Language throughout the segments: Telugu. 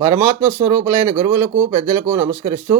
పరమాత్మ స్వరూపులైన గురువులకు పెద్దలకు నమస్కరిస్తూ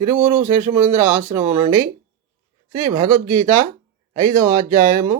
తిరువూరు శేషమునేంద్ర ఆశ్రమం నుండి శ్రీ భగవద్గీత 5వ అధ్యాయము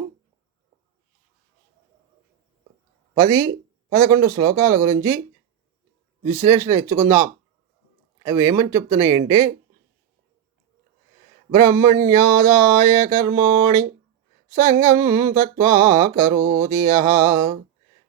10-11 శ్లోకాల గురించి విశ్లేషణ ఇచ్చుకుందాం. అవి ఏమని చెప్తున్నాయంటే, బ్రహ్మణ్యాదాయ కర్మాణి సంగం త్యక్త్వా కరోతి యః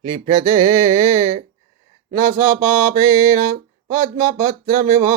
లిప్యతే న స పాపేన పద్మపత్రమిమాంబసా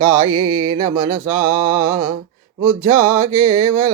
కాయేన మనసా బుద్ధ్యా కేవలరేంద్రియైరపి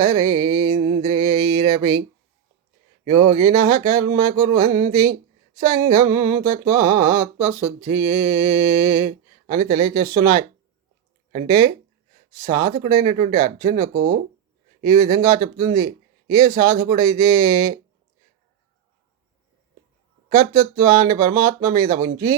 యోగినః కర్మ కుర్వంతి సంగం త్యక్త్వా ఆత్మశుద్ధియే అని తెలియచేస్తున్నాయి. అంటే సాధకుడైనటువంటి అర్జునుకు ఈ విధంగా చెప్తుంది. ఏ సాధకుడైతే కర్తృత్వాన్ని పరమాత్మ మీద ఉంచి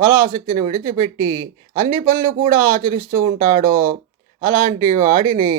ఫలాసక్తిని విడిచిపెట్టి అన్ని పనులు కూడా ఆచరిస్తూ ఉంటాడో అలాంటి వాడిని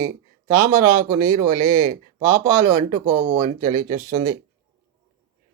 తామరాకు నీరు వలె పాపాలు అంటుకోవు అని తెలియచేస్తుంది.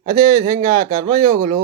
అదేవిధంగా కర్మయోగులు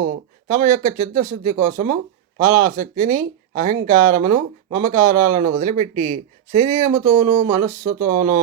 తమ యొక్క చిత్తశుద్ధి కోసము ఫలాసక్తిని, అహంకారమును, మమకారాలను వదిలిపెట్టి శరీరముతోనూ మనస్సుతోనూ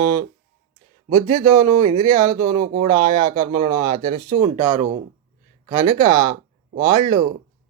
బుద్ధితోనూ ఇంద్రియాలతోనూ కూడా ఆయా కర్మలను ఆచరిస్తూ ఉంటారు. కనుక వాళ్ళు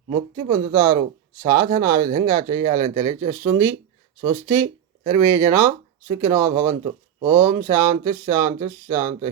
ముక్తి పొందుతారు. సాధన ఆ విధంగా చేయాలని తెలియచేస్తుంది. స్వస్తి సర్వే జనా సుఖినో భవంతు. ఓం శాంతి శాంతి శాంతి.